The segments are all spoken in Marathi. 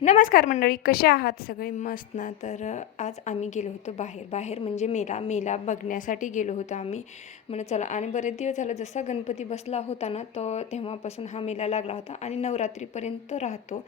नमस्कार मंडळी, कशा आहात सगळे? मस्त ना. तर आज आम्ही गेलो होतो बाहेर म्हणजे मेला बघण्यासाठी गेलो होतो आम्ही. म्हणलं चला, आणि बरेच दिवस झालं जसा गणपती बसला होता ना, तो तेव्हापासून हा मेला लागला होता आणि नवरात्रीपर्यंत राहतो.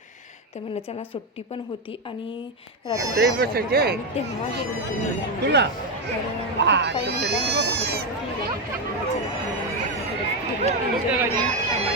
तर म्हणलं चला, सुट्टी पण होती आणि रात्रीचे 8 वाजले तर आम्ही तेव्हा गेलो होतो मेल्यामध्ये. तर खूप काही नव्हता, मोठा छोटासाच मेला होता. तर म्हणलं चला, मुलांना आपण थोडंसं फिरून एन्जॉय करून आलो घरी.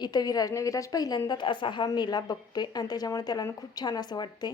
इथं विराज पहिल्यांदाच असा हा मेला बघतोय आणि त्याच्यामुळे त्याला ना खूप छान असं वाटते.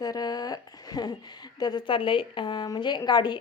तर त्याचं चाललंय म्हणजे गाडी,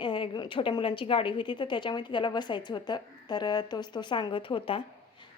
छोट्या मुलांची गाडी होती तर त्याच्यामध्ये त्याला बसायचं होतं. तर तो सांगत होता.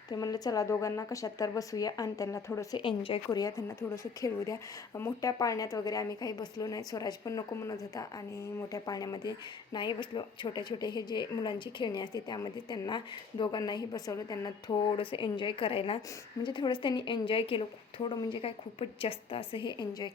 ते म्हणलं चला, दोघांना कशात तर बसूया आणि त्यांना थोडंसं एन्जॉय करूया, त्यांना थोडंसं खेळू द्या. मोठ्या पाळण्यात वगैरे आम्ही काही बसलो नाही. स्वराज पण नको म्हणत होता आणि मोठ्या पाळण्यामध्ये नाही बसलो. छोटे हे जे मुलांची खेळणी असते त्यामध्ये त्यांना दोघांनाही बसवलं. त्यांना थोडंसं एन्जॉय करायला, म्हणजे थोडंसं त्यांनी एन्जॉय केलं. थोडं म्हणजे काय, खूपच जास्त असं हे एन्जॉय.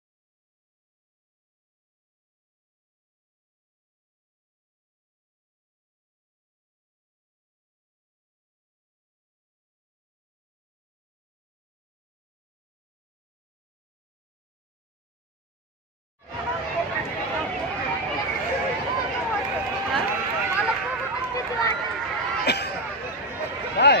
काय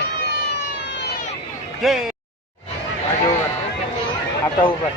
जय आजोबा आता उभा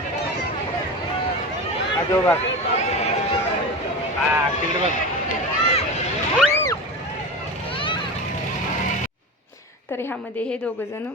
आजोबा तिकडे बघ. तर ह्यामध्ये हे दोघंजण,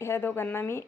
ह्या दोघांना मी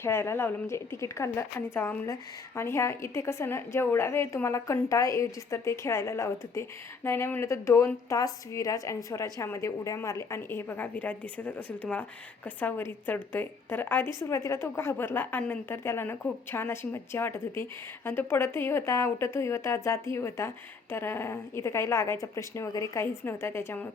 खेळायला लावलं, म्हणजे तिकीट काढलं आणि जावा म्हणलं. आणि ह्या इथे कसं ना, जेवढा वेळ तुम्हाला कंटाळा यायचीच तर ते खेळायला लावत होते. नाही म्हणलं तर 2 तास विराज आणि स्वराज ह्यामध्ये उड्या मारले. आणि हे बघा, विराज दिसतच असेल तुम्हाला कसा वरी चढतोय. तर आधी सुरुवातीला तो घाबरला आणि नंतर त्याला ना खूप छान अशी मज्जा वाटत होती. आणि तो पडतही होता, उठतही होता, जातही होता. तर इथं काही लागायचा प्रश्न वगैरे काहीच नव्हता. त्याच्यामुळे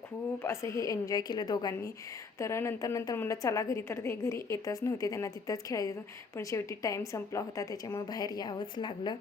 खूप असं हे एन्जॉय केलं दोघांनी. तर नंतर म्हणलं चला घरी. तर ते घरी येतच नव्हते, त्यांना तिथंच खेळायचं. पण शेवटी टाईम संपला होता, त्याच्यामुळे बाहेर यावंच लागलं.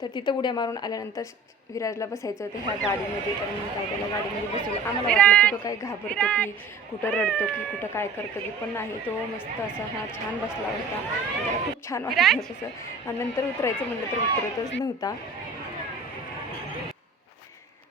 तर तिथं उड्या मारून आल्यानंतर विराजला बसायचं होतं ह्या गाडीमध्ये. तर मग काय, त्याला गाडीमध्ये बसवलं. आम्हाला वाटलं कुठं काय घाबरतो की कुठं रडतो की कुठं काय करतो की, पण नाही, तो मस्त असा हा छान बसला होता आणि त्याला खूप छान वाटलं तसं. आणि नंतर उतरायचं म्हटलं तर उतरतच नव्हता.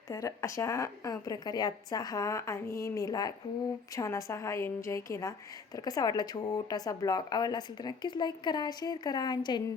तर अशा प्रकारे आजचा हा आम्ही मेला खूप छान असा हा एन्जॉय केला. तर कसा वाटला छोटासा ब्लॉग? आवडला असेल तर नक्कीच लाईक करा, शेअर करा आणि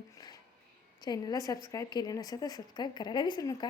चॅनलला सबस्क्राईब केले नसेल तर सबस्क्राईब करायला विसरू नका.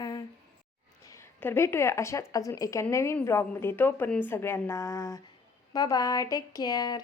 तर भेटूया अशाच अजून एका नवीन ब्लॉगमध्ये. तोपर्यंत सगळ्यांना बाय बाय, टेक केअर.